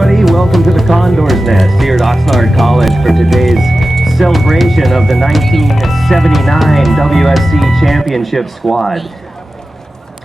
everybody. Welcome to the Condor's Nest here at Oxnard College for today's celebration of the 1979 WSC Championship squad.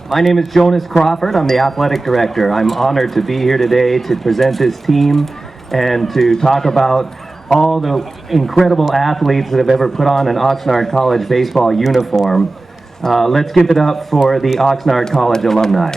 My name is Jonas Crawford. I'm the athletic director. I'm honored to be here today to present this team and to talk about all the incredible athletes that have ever put on an Oxnard College baseball uniform. Let's give it up for the Oxnard College alumni.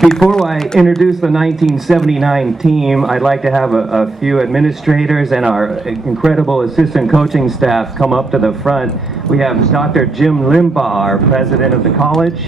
Before I introduce the 1979 team, I'd like to have a few administrators and our incredible assistant coaching staff come up to the front. We have Dr. Jim Limbaugh, our president of the college.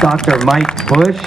Dr. Mike Bush,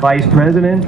vice president.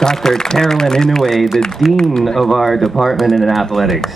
Dr. Carolyn Inouye, the dean of our department in athletics.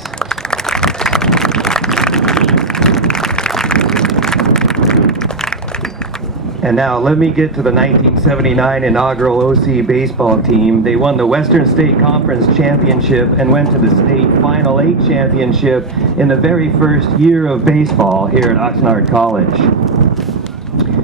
And now let me get to the 1979 inaugural OC baseball team. They won the Western State Conference Championship and went to the state Final 8 championship in the very first year of baseball here at Oxnard College.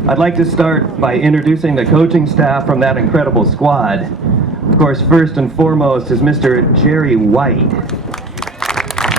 I'd like to start by introducing the coaching staff from that incredible squad. Of course, first and foremost is Mr. Jerry White.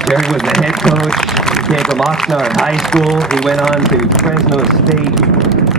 Jerry was the head coach. He came from Oxnard High School. He went on to Fresno State.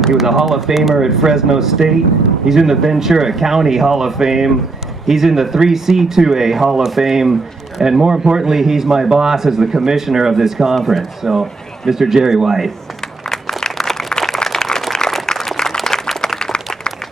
He was a Hall of Famer at Fresno State. He's in the Ventura County Hall of Fame. He's in the 3C2A Hall of Fame. And more importantly, he's my boss as the commissioner of this conference. So, Mr. Jerry White.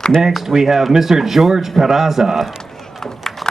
Next, we have Mr. George Peraza.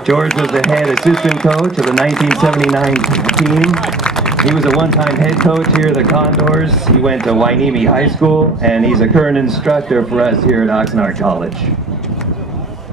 George was the head assistant coach of the 1979 team. He was a one-time head coach here at the Condors. He went to Hueneme High School, and he's a current instructor for us here at Oxnard College.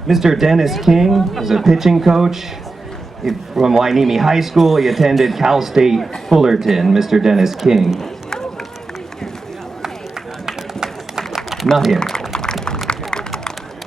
Mr. Dennis King is a pitching coach from Hueneme High School. He attended Cal State Fullerton, Mr. Dennis King. Not here.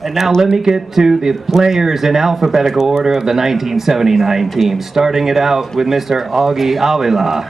And now let me get to the players in alphabetical order of the 1979 team, starting it out with Mr. Augie Avila.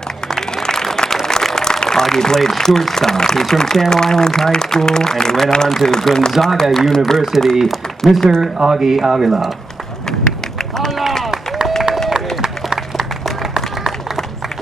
Augie played shortstop. He's from Channel Islands High School, and he went on to Gonzaga University. Mr. Augie Avila.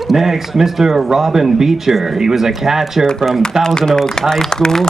Next, Mr. Robin Beecher. He was a catcher from Thousand Oaks High School.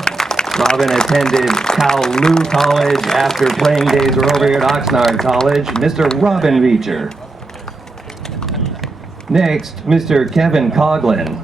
Robin attended Cal Lou College after playing days were over here at Oxnard College. Mr. Robin Beecher. Next, Mr. Kevin Coughlin.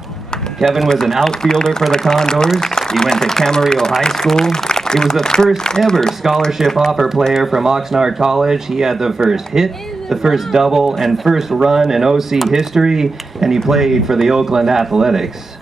Kevin was an outfielder for the Condors. He went to Camarillo High School. He was the first ever scholarship offer player from Oxnard College. He had the first hit, the first double, and first run in OC history, and he played for the Oakland Athletics.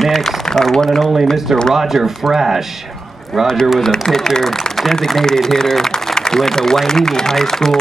Next, our one and only Mr. Roger Frash. Roger was a pitcher, designated hitter. He went to Hueneme High School.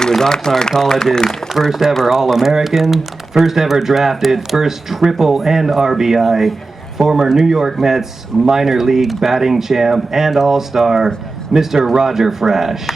He was Oxnard College's first ever All-American, first ever drafted, first triple and RBI, former New York Mets minor league batting champ and all-star, Mr. Roger Frash.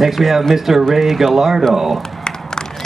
Next we have Mr. Ray Gallardo.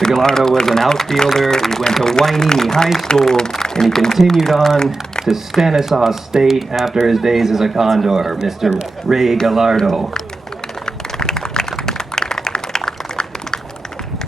Mr. Gallardo was an outfielder. He went to Hueneme High School, and he continued on to Stanislaus State after his days as a Condor. Mr. Ray Gallardo.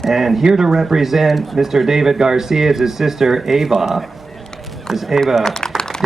And here to represent Mr. David Garcia is his sister Ava. Miss Ava,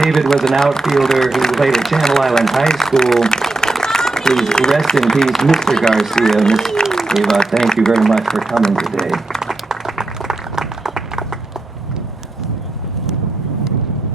David was an outfielder. He played at Channel Island High School. Please rest in peace, Mr. Garcia. Miss Ava, thank you very much for coming today.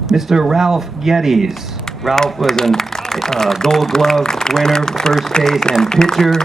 Mr. Ralph Geddes. Ralph was a Gold Glove winner, first base and pitcher.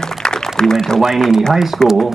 He went to Hueneme High School.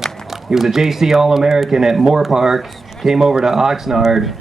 He was a JC All-American at Moore Park, came over to Oxnard,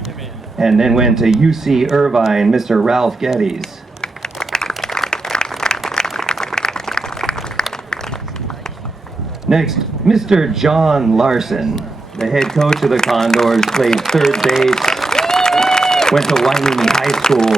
and then went to UC Irvine, Mr. Ralph Geddes. Next, Mr. John Larson, the head coach of the Condors, played third base, went to Hueneme High School,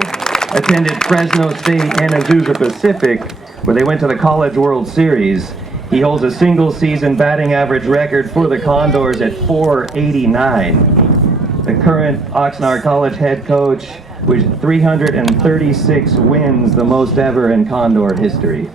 attended Fresno State and Azusa Pacific, where they went to the College World Series. He holds a single-season batting average record for the Condors at .489. The current Oxnard College head coach with 336 wins, the most ever in Condor history.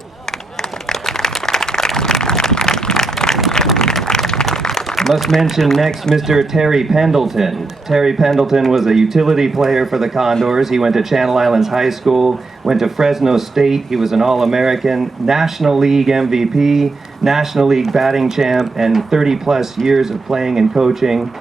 Must mention next Mr. Terry Pendleton. Terry Pendleton was a utility player for the Condors. He went to Channel Islands High School, went to Fresno State. He was an All-American, National League MVP, National League batting champ, and 30-plus years of playing and coaching.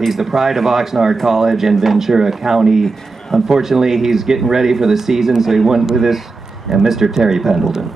He's the pride of Oxnard College and Ventura County. Unfortunately, he's getting ready for the season, so he went with us, and Mr. Terry Pendleton.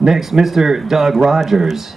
Next, Mr. Doug Rogers.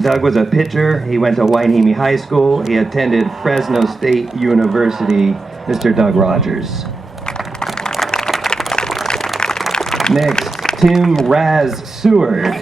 Doug was a pitcher. He went to Hueneme High School. He attended Fresno State University. Mr. Doug Rogers. Next, Tim Raz Seward.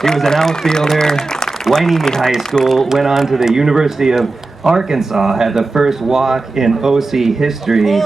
He was an outfielder, Hueneme High School, went on to the University of Arkansas, had the first walk in OC history.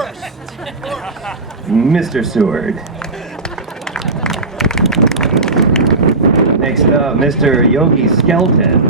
Mr. Seward. Next up, Mr. Yogi Skelton.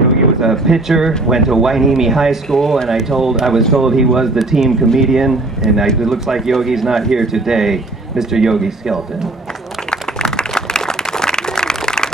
Yogi was a pitcher, went to Hueneme High School, and I was told he was the team comedian, and it looks like Yogi's not here today. Mr. Yogi Skelton.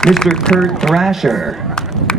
Mr. Kurt Thrasher.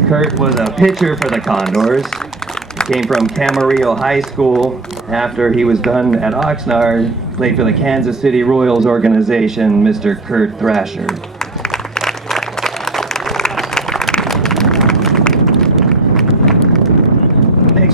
Kurt was a pitcher for the Condors. He came from Camarillo High School. After he was done at Oxnard, played for the Kansas City Royals organization, Mr. Kurt Thrasher.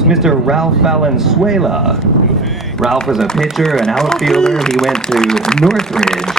Mr. Ralph Valenzuela. Ralph was a pitcher, an outfielder. He went to Northridge.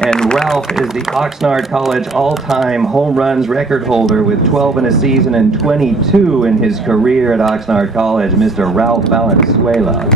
And Ralph is the Oxnard College all-time home runs record holder with 12 in a season and 22 in his career at Oxnard College, Mr. Ralph Valenzuela.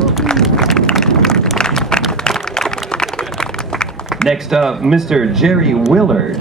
Next up, Mr. Jerry Willard.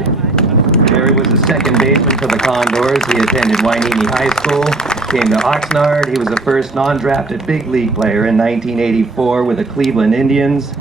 Jerry was the second baseman for the Condors. He attended Hueneme High School, came to Oxnard. He was the first non-drafted big league player in 1984 with the Cleveland Indians.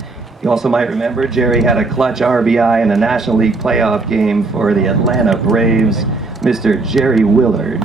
You also might remember Jerry had a clutch RBI in the National League playoff game for the Atlanta Braves, Mr. Jerry Willard.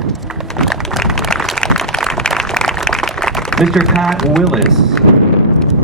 Mr. Pat Willis.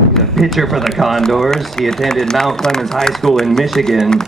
He's a pitcher for the Condors. He attended Mount Clemens High School in Michigan.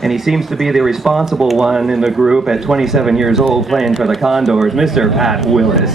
And he seems to be the responsible one in the group at 27 years old playing for the Condors, Mr. Pat Willis.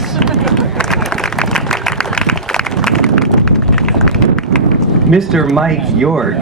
Mr. Mike York.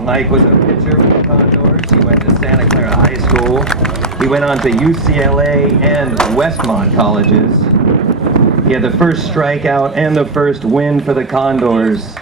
Mike was a pitcher for the Condors. He went to Santa Clara High School. He went on to UCLA and Westmont colleges. He had the first strikeout and the first win for the Condors,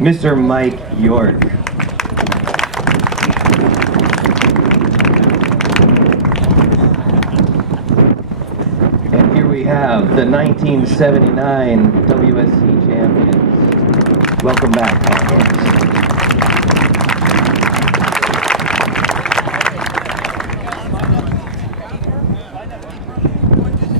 Mr. Mike York. We have the 1979 WSC champions. Welcome back, Condors.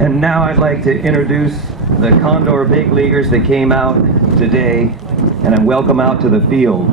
And now I'd like to introduce the Condor big leaguers that came out today and welcome out to the field.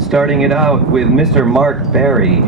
Starting it out with Mr. Mark Barry.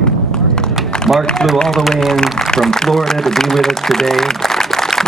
Mark flew all the way in from Florida to be with us today.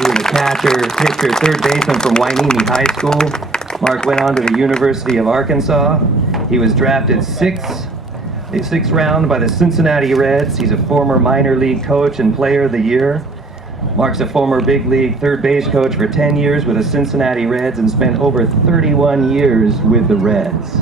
He was a catcher, pitcher, third baseman from Hueneme High School. Mark went on to the University of Arkansas. He was drafted sixth round by the Cincinnati Reds. He's a former minor league coach and player of the year. Mark's a former big league third base coach for 10 years with the Cincinnati Reds and spent over 31 years with the Reds.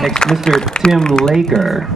Next, Mr. Tim Laker.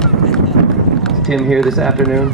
Is Tim here this afternoon?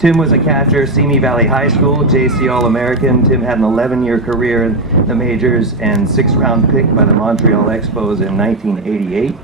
Tim was a catcher, Simi Valley High School, JC All-American. Tim had an 11-year career in the majors and 6th-round pick by the Montreal Expos in 1988.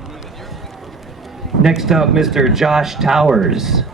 Next up, Mr. Josh Towers.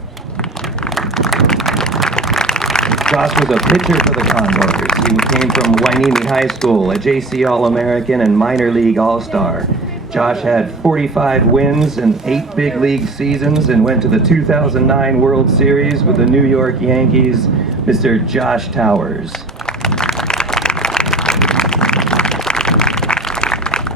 Josh was a pitcher for the Condors. He came from Hueneme High School, a JC All-American and minor league All-Star. Josh had 45 wins and 8 big league seasons and went to the 2009 World Series with the New York Yankees, Mr. Josh Towers.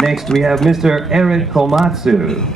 Next, we have Mr. Eric Komatsu.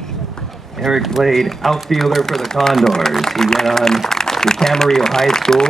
Eric played outfielder for the Condors. He went on to Camarillo High School.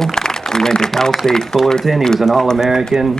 He went to Cal State Fullerton. He was an All-American.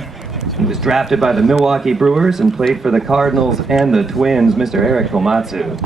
He was drafted by the Milwaukee Brewers and played for the Cardinals and the Twins, Mr. Eric Komatsu.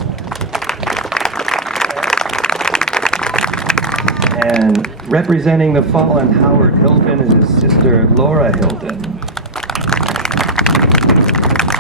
And representing the fallen Howard Hilton is his sister, Laura Hilton.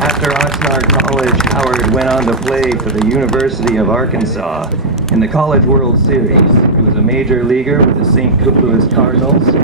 After Oxnard College, Howard went on to play for the University of Arkansas in the College World Series. He was a major leaguer with the St. Louis Cardinals. He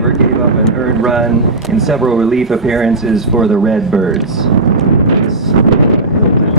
never gave up an earned run in several relief appearances for the Redbirds. Miss Laura Hilton.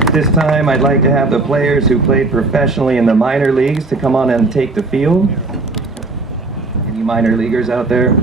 At this time, I'd like to have the players who played professionally in the minor leagues to come on and take the field. Any minor leaguers out there?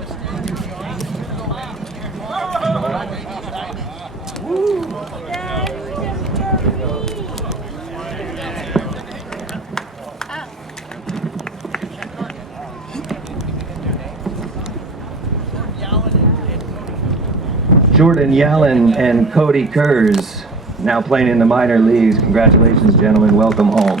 Jordan Yallen and Cody Kurz, now playing in the minor leagues. Congratulations, gentlemen. Welcome home.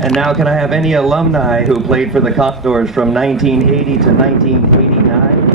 And now can I have any alumni who played for the Condors from 1980 to 1989?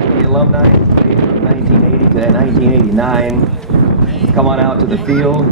Any alumni who played from 1980 to 1989? Come on out to the field.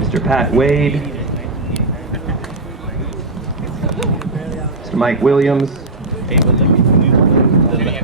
Mr. Pat Wade. Mike Williams. The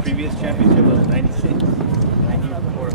previous championship was 96, 94.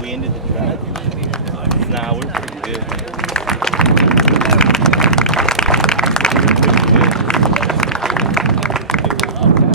We ended the draft. Nah, we're pretty good.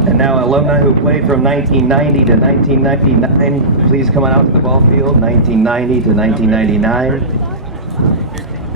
And now alumni who played from 1990 to 1999, please come on out to the ball field, 1990 to 1999.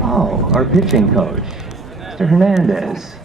Oh, our pitching coach. Mr. Hernandez.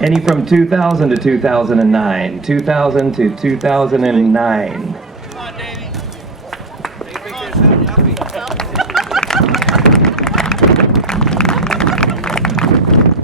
Any from 2000 to 2009, 2000 to 2009.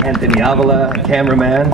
Anthony Avila, cameraman.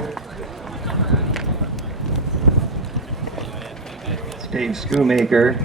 Dave Schoonmaker.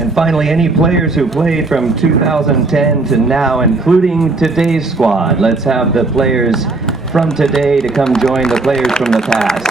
And finally, any players who played from 2010 to now, including today's squad. Let's have the players from today to come join the players from the past.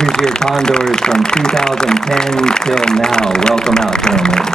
Here's your Condors from 2010 till now. Welcome out, gentlemen.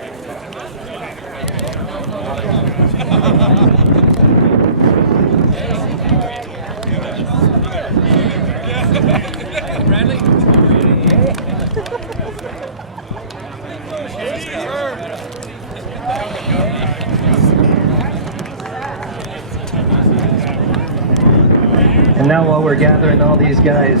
And now while we're gathering all these guys,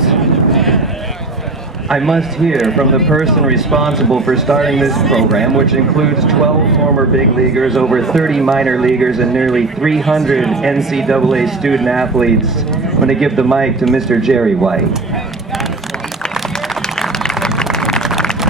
I must hear from the person responsible for starting this program, which includes 12 former big leaguers, over 30 minor leaguers, and nearly 300 NCAA student athletes. I'm going to give the mic to Mr. Jerry White.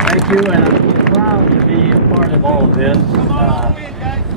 Thank you, and I'm proud to be a part of all of this.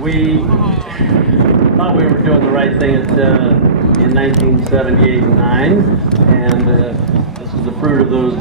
We thought we were doing the right thing at in 1978-9, and this is the fruit of those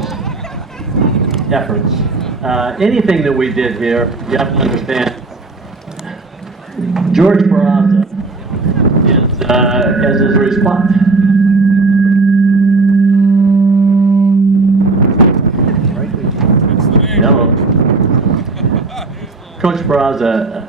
efforts. Anything that we did here, you have to understand, George Barraza is, as his response. Hello. Coach Barraza,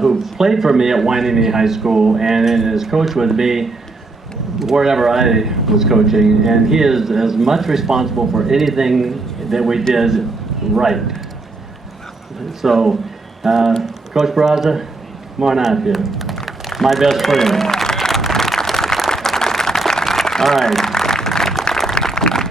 who played for me at Wainini High School and is coached with me wherever I was coaching, and he is as much responsible for anything that we did right. So, Coach Barraza, come on out here. My best friend. All right.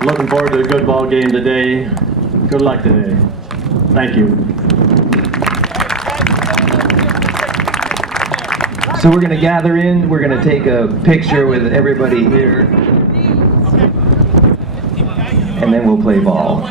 Looking forward to a good ball game today. Good luck today. Thank you. So we're going to gather in, we're going to take a picture with everybody here, and then we'll play ball.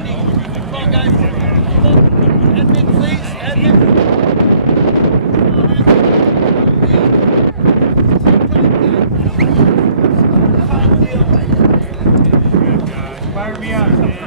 Fire me up, man.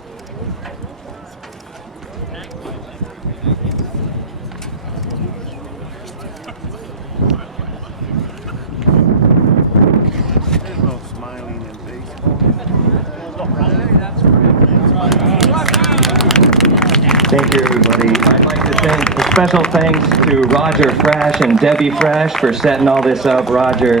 Thank you, everybody. I'd like to thank, a special thanks to Roger Frash and Debbie Frash for setting all this up. Roger,